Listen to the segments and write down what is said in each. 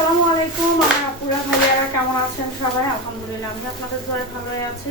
আসসালামু আলাইকুম, আমার আপুরা ভাইয়ারা কেমন আছেন সবাই? আলহামদুলিল্লাহ আমি আপনাদের দোয়ায় ভালোই আছি।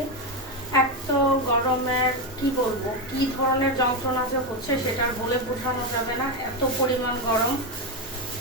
এক তো গরমের কি বলবো, কি ধরনের যন্ত্রণা যে হচ্ছে সেটা আর বলে বোঝানো যাবে না, এত পরিমাণ গরম।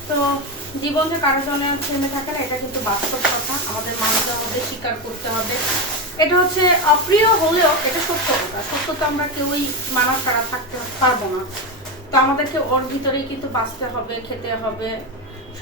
তো জীবন যে কারোর জন্য থেমে থাকে না, এটা কিন্তু বাস্তব কথা, আমাদের মানতে হবে, স্বীকার করতে হবে। এটা হচ্ছে অপ্রিয় হলেও এটা সত্য কথা, সত্য তো আমরা কেউই মানা ছাড়া থাকতে পারবো না। তো আমাদেরকে ওর ভিতরেই কিন্তু বাঁচতে হবে, খেতে হবে,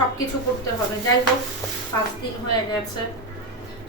সবকিছু করতে হবে। যাই হোক, 5 দিন হয়ে গেছে,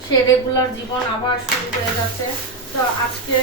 সে রেগুলার জীবন আবার শুরু হয়ে যাচ্ছে। তো আজকে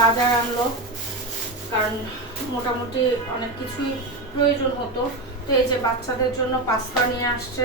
বাজার আনলো, কারণ মোটামুটি অনেক কিছুই প্রয়োজন হতো। তো এই যে বাচ্চাদের জন্য পাস্তা নিয়ে আসছে।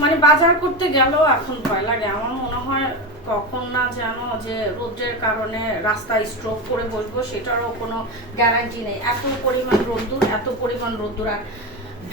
মানে বাজার করতে গেলেও এখন ভয় লাগে, আমার মনে হয় কখন না যেন যে রোদের কারণে রাস্তায় স্ট্রোক করে বসবো, সেটারও কোনো গ্যারান্টি নেই। এত পরিমাণ রোদ্দুর, এত পরিমাণ রোদ্দুর, আর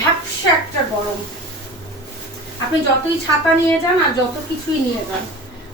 ভ্যাপসা একটা গরম। আপনি যতই ছাতা নিয়ে যান আর যত কিছুই নিয়ে যান,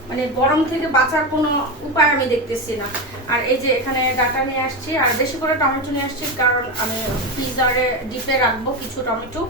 মানে গরম থেকে বাঁচার কোনো উপায় আমি দেখতেছি না। আর এই যে এখানে ডাটা নিয়ে আসছি, আর বেশি করে টমেটো নিয়ে আসছি, কারণ আমি ফ্রিজারে ডিপে রাখবো কিছু টমেটো,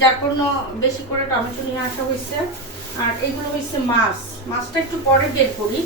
যার জন্য বেশি করে টমেটো নিয়ে আসা হয়েছে। আর এইগুলো হচ্ছে মাছ, মাছটা একটু পরে বের করি,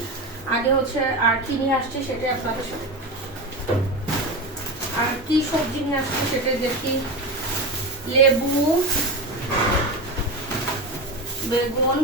আগে হচ্ছে আর কি নিয়ে আসছি সেটাই আপনাদের সাথে। আর কি সবজি নিয়ে আসছি সেটাই দেখি। লেবু, বেগুন,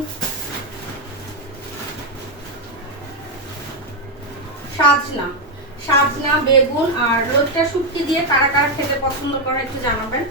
সাজনা, বেগুন আর রোজটা শুটকি দিয়ে কারা কারা খেতে পছন্দ করে একটু জানাবেন।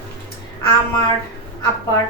আমার আব্বার,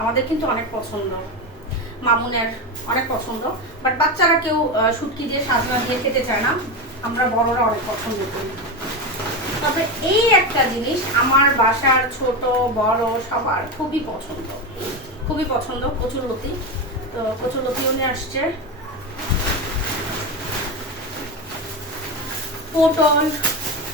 আমাদের কিন্তু অনেক পছন্দ, মামুনের অনেক পছন্দ, বাট বাচ্চারা কেউ শুটকি দিয়ে সাজনা দিয়ে খেতে চায় না, আমরা বড়রা অনেক পছন্দ করি। তবে এই একটা জিনিস আমার বাসার ছোট বড় সবার খুবই পছন্দ, খুবই পছন্দ, কচুরলতি। তো কচুরলতিও নিয়ে আসছে। পটল,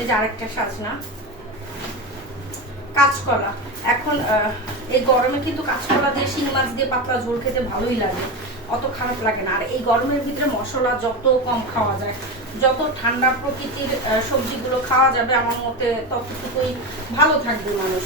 এই যে আরেকটা সাজনা, কাঁচকলা। এখন এই গরমে কিন্তু কাঁচকলা দিয়ে শিং মাছ দিয়ে পাতলা ঝোল খেতে ভালোই লাগে, অত খারাপ লাগে না। আর এই গরমের ভিতরে মশলা যত কম খাওয়া যায়, যত ঠান্ডা প্রকৃতির সবজিগুলো খাওয়া যাবে আমার মতে ততটুকুই ভালো থাকবে মানুষ।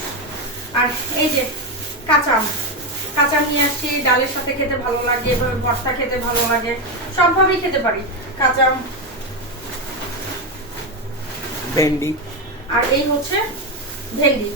আর এই যে কাঁচা আম, কাঁচা আম নিয়ে আসছি, ডালের সাথে খেতে ভালো লাগে, এভাবে ভর্তা খেতে ভালো লাগে, সবভাবেই খেতে পারি কাঁচা আম। ভেন্ডি, আর এই হচ্ছে ভেন্ডি।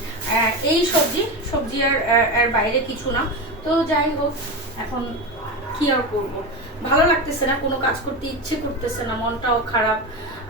এই সবজি আর এর বাইরে কিছু না। তো যাই হোক, এখন কি আর করবো, ভালো লাগতেছে না, কোনো কাজ করতে ইচ্ছে করতেছে না, মনটাও খারাপ।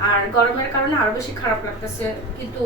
আর গরমের কারণে আরো বেশি খারাপ লাগতেছে, কিন্তু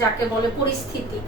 যাকে বলে পরিস্থিতি,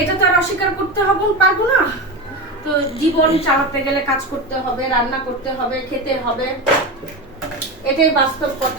এটা তো আর অস্বীকার করতে পারবো না। তো জীবন চালাতে গেলে কাজ করতে হবে, রান্না করতে হবে, খেতে হবে, এটাই বাস্তব কথা,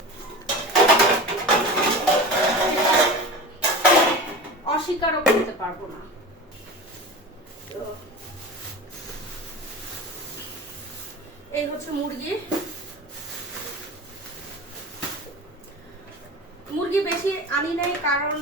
অস্বীকারও করতে পারবো না। তো এই হচ্ছে মুরগি। মুরগি বেশি আনি নাই, কারণ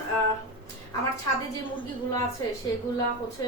আমার ছাদে যে মুরগিগুলো আছে সেগুলা হচ্ছে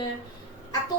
এত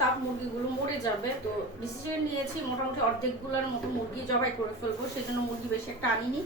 তাপ মুরগিগুলো মরে যাবে। তো ডিসিশন নিয়েছি মোটামুটি অর্ধেকগুলোর মতো মুরগি জবাই করে ফেলবো, সেজন্য মুরগি বেশি একটা আনিনি।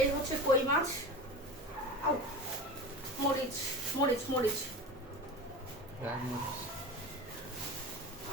এই হচ্ছে কই মাছ, মরিচ মরিচ মরিচ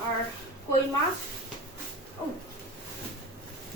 আর কই মাছ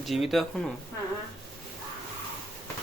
জীবিত এখনো। হ্যাঁ,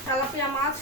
তেলাপিয়া মাছ।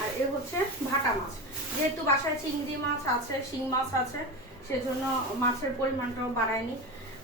আর এ হচ্ছে ভাটা মাছ, যেহেতু বাসায় চিংড়ি মাছ আছে, শিং মাছ আছে, সেজন্য মাছের পরিমাণটাও বাড়ায়নি।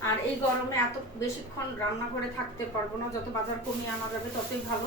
আর এই গরমে এত বেশিক্ষণ রান্না করে থাকতে পারবো না, যত বাজার কমিয়ে আনা যাবে ততই ভালো।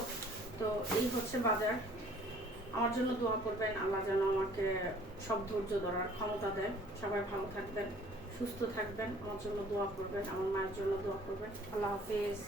তো এই হচ্ছে বাজার। আমার জন্য দোয়া করবেন, আল্লাহ যেন আমাকে সব ধৈর্য ধরার ক্ষমতা দেয়। সবাই ভালো থাকবেন, সুস্থ থাকবেন, আমার জন্য দোয়া করবেন, আমার মায়ের জন্য দোয়া করবেন। আল্লাহ হাফিজ।